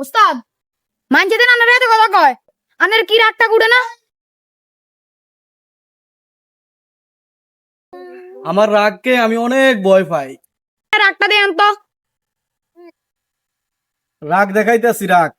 ওস্তাদ মানছে দেন আনার এত কথা কয় আনের কি রাগটা কুড়ে না আমার রাগকে আমি অনেক ভয় পাই। রাগটা দেন তো রাগ দেখাইতেছি রাগ।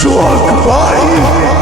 Sure, goodbye.